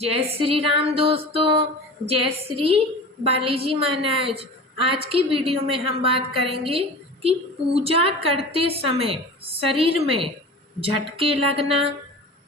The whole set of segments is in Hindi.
जय श्री राम दोस्तों, जय श्री बालाजी महाराज। आज की वीडियो में हम बात करेंगे कि पूजा करते समय शरीर में झटके लगना,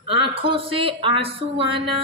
आँखों से आंसू आना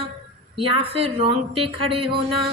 या फिर रोंगटे खड़े होना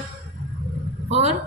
और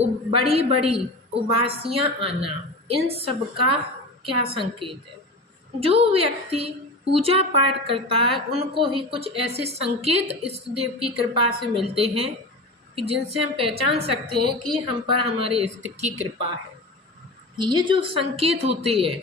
बड़ी बड़ी उबासियाँ आना, इन सब का क्या संकेत है। जो व्यक्ति पूजा पाठ करता है उनको ही कुछ ऐसे संकेत इष्ट देव की कृपा से मिलते हैं कि जिनसे हम पहचान सकते हैं कि हम पर हमारे इष्ट की कृपा है। ये जो संकेत होते हैं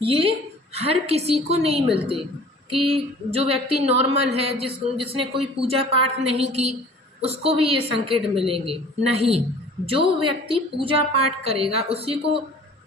ये हर किसी को नहीं मिलते कि जो व्यक्ति नॉर्मल है, जिसने कोई पूजा पाठ नहीं की, उसको भी ये संकेत मिलेंगे नहीं। जो व्यक्ति पूजा पाठ करेगा उसी को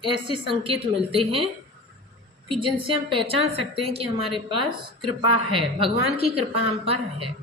ऐसे संकेत मिलते हैं कि जिनसे हम पहचान सकते हैं कि हमारे पास कृपा है, भगवान की कृपा हम पर है।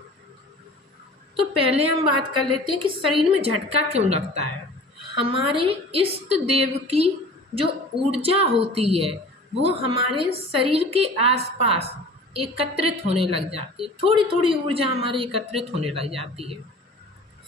तो पहले हम बात कर लेते हैं कि शरीर में झटका क्यों लगता है। हमारे इष्ट देव की जो ऊर्जा होती है वो हमारे शरीर के आसपास एकत्रित होने लग जाती है। थोड़ी थोड़ी ऊर्जा हमारी एकत्रित होने लग जाती है।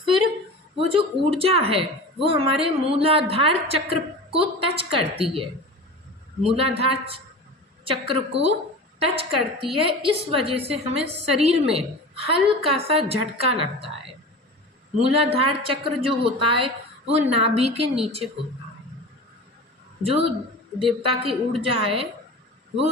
फिर वो जो ऊर्जा है वो हमारे मूलाधार चक्र को टच करती है, मूलाधार चक्र को टच करती है। इस वजह से हमें शरीर में हल्का सा झटका लगता है। मूलाधार चक्र जो होता है वो नाभि के नीचे होता है। जो देवता की ऊर्जा है वो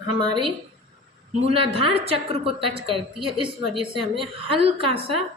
हमारे मूलाधार चक्र को टच करती है, इस वजह से हमें हल्का सा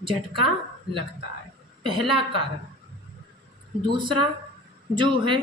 झटका लगता है, पहला कारण। दूसरा जो है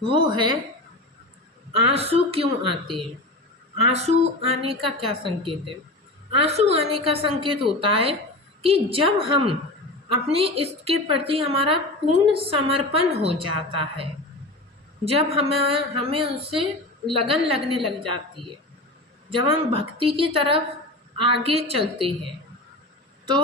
वो है आंसू क्यों आते हैं। आंसू आने का क्या संकेत है। आंसू आने का संकेत होता है कि जब हम अपने इष्ट के प्रति हमारा पूर्ण समर्पण हो जाता है, जब हमें उससे लगन लगने लग जाती है, जब हम भक्ति की तरफ आगे चलते हैं तो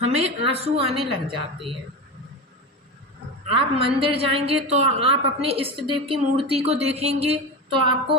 हमें आंसू आने लग जाते हैं। आप मंदिर जाएंगे तो आप अपने इष्ट देव की मूर्ति को देखेंगे तो आपको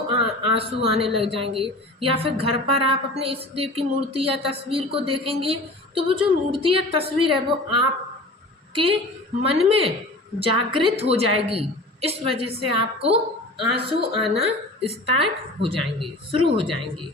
आंसू आने लग जाएंगे, या फिर घर पर आप अपने इष्ट देव की मूर्ति या तस्वीर को देखेंगे तो वो जो मूर्ति या तस्वीर है वो आपके मन में जागृत हो जाएगी। इस वजह से आपको आंसू आना स्टार्ट हो जाएंगे, शुरू हो जाएंगे।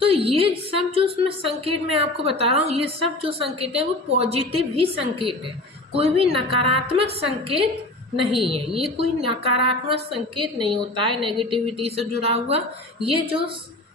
तो ये सब जो उसमें संकेत मैं आपको बता रहा हूँ, ये सब जो संकेत है वो पॉजिटिव ही संकेत है, कोई भी नकारात्मक संकेत नहीं है। ये कोई नकारात्मक संकेत नहीं होता है नेगेटिविटी से जुड़ा हुआ। ये जो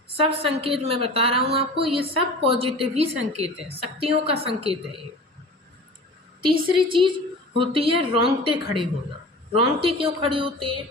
सब संकेत मैं बता रहा हूँ आपको, ये सब पॉजिटिव ही संकेत है, शक्तियों का संकेत है ये। तीसरी चीज होती है रोंगटे खड़े होना। रोंगटे क्यों खड़े होते हैं।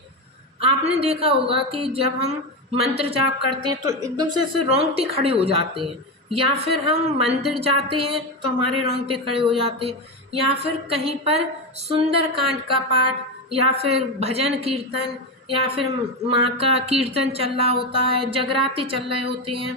आपने देखा होगा कि जब हम मंत्र जाप करते हैं तो एकदम से ऐसे रोंगटे खड़े हो जाते हैं, या फिर हम मंदिर जाते हैं तो हमारे रोंगटे खड़े हो जाते हैं, या फिर कहीं पर सुंदरकांड का पाठ या फिर भजन कीर्तन या फिर माँ का कीर्तन चल रहा होता है, जगराते चल रहे होते हैं,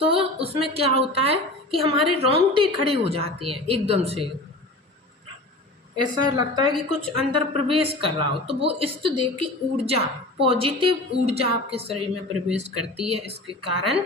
तो उसमें क्या होता है कि हमारे रोंगटे खड़े हो जाते हैं। एकदम से ऐसा लगता है कि कुछ अंदर प्रवेश कर रहा हो। तो वो इष्ट देव की ऊर्जा, पॉजिटिव ऊर्जा आपके शरीर में प्रवेश करती है। इसके कारण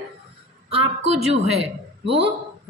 आपको जो है वो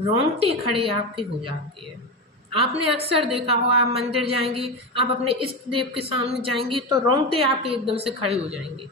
रोंगटे खड़े आपके हो जाते हैं। आपने अक्सर देखा होगा, आप मंदिर जाएंगे, आप अपने इष्ट देव के सामने जाएंगे तो रोंगटे आपके एकदम से खड़े हो जाएंगे।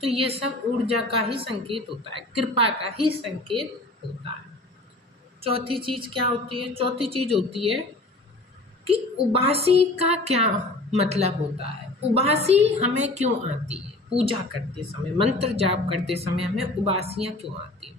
तो ये सब ऊर्जा का ही संकेत होता है, कृपा का ही संकेत होता है। चौथी चीज क्या होती है। चौथी चीज होती है कि उबासी का क्या मतलब होता है। उबासी हमें क्यों आती है। पूजा करते समय, मंत्र जाप करते समय हमें उबासियां क्यों आती है।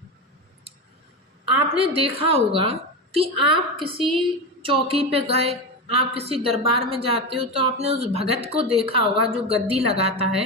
आपने देखा होगा कि आप किसी चौकी पे गए, आप किसी दरबार में जाते हो तो आपने उस भगत को देखा होगा जो गद्दी लगाता है,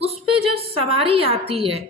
उस पे जब सवारी आती है,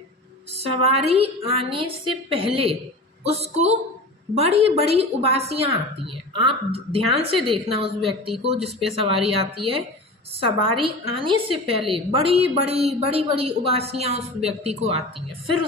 सवारी आने से पहले उसको बड़ी बड़ी उबासियां आती हैं। आप ध्यान से देखना उस व्यक्ति को जिस पे सवारी आती है, सवारी आने से पहले बड़ी बड़ी बड़ी बड़ी उबासियां उस व्यक्ति को आती हैं, फिर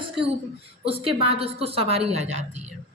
उसके बाद उसको सवारी आ जाती है।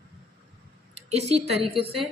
इसी तरीके से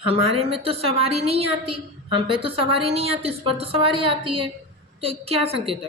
हमारे में तो सवारी नहीं आती, हम पे तो सवारी नहीं आती, उस पर तो सवारी आती है। तो क्या संकेत है।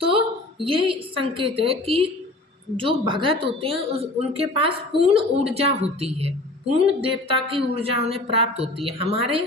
तो ये संकेत है कि जो भगत होते हैं उनके पास पूर्ण ऊर्जा होती है, पूर्ण देवता की ऊर्जा उन्हें प्राप्त होती है। हमारे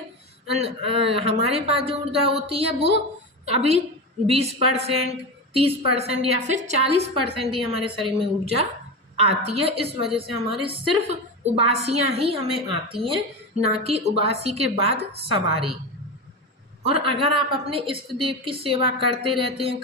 पास जो ऊर्जा होती है वो अभी 20%, 30% या फिर 40% ही हमारे शरीर में ऊर्जा आती है। इस वजह से हमारे सिर्फ उबासियां ही हमें आती हैं, ना कि उबासी के बाद सवारी। और अगर आप अपने इष्ट देव की सेवा करते रहते हैं,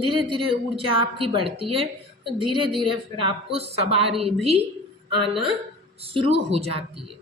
धीरे धीरे ऊर्जा आपकी बढ़ती है, तो धीरे धीरे फिर आपको सवारी भी आना शुरू हो जाती है।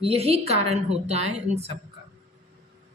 यही कारण होता है इन सब का।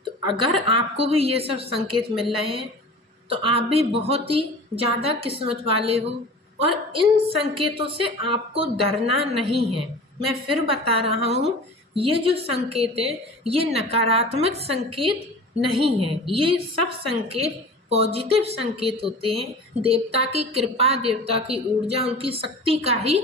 तो अगर आपको भी ये सब संकेत मिल रहे हैं तो आप भी बहुत ही ज़्यादा किस्मत वाले हो, और इन संकेतों से आपको डरना नहीं है। मैं फिर बता रहा हूँ, ये जो संकेत है ये नकारात्मक संकेत नहीं है, ये सब संकेत पॉजिटिव संकेत होते हैं। देवता की कृपा, देवता की ऊर्जा, उनकी शक्ति का ही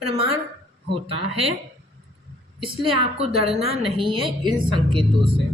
प्रमाण होता है। इसलिए आपको डरना नहीं है इन संकेतों से।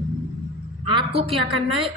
आपको क्या करना है,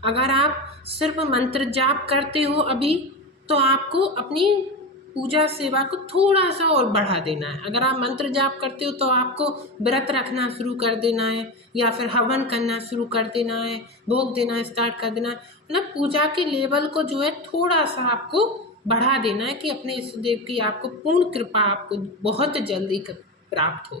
अगर आप सिर्फ मंत्र जाप करते हो अभी, तो आपको अपनी पूजा सेवा को थोड़ा सा और बढ़ा देना है। अगर आप मंत्र जाप करते हो तो आपको व्रत रखना शुरू कर देना है, या फिर हवन करना शुरू कर देना है, भोग देना स्टार्ट कर देना है। मतलब पूजा के लेवल को जो है थोड़ा सा आपको बढ़ा देना है कि अपने इष्ट देव की आपको पूर्ण कृपा आपको बहुत जल्दी प्राप्त हो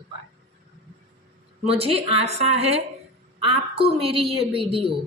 पाए। मुझे आशा है आपको मेरी ये वीडियो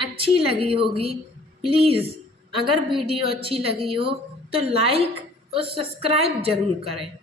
अच्छी लगी होगी। प्लीज़ अगर वीडियो अच्छी लगी हो तो लाइक और सब्सक्राइब ज़रूर करें।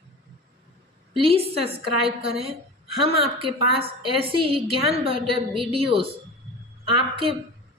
प्लीज़ सब्सक्राइब करें। हम आपके पास ऐसी ही ज्ञानवर्धक वीडियोस आपके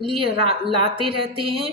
लिए लाते रहते हैं।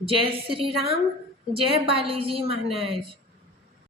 जय श्री राम, जय बालाजी महाराज।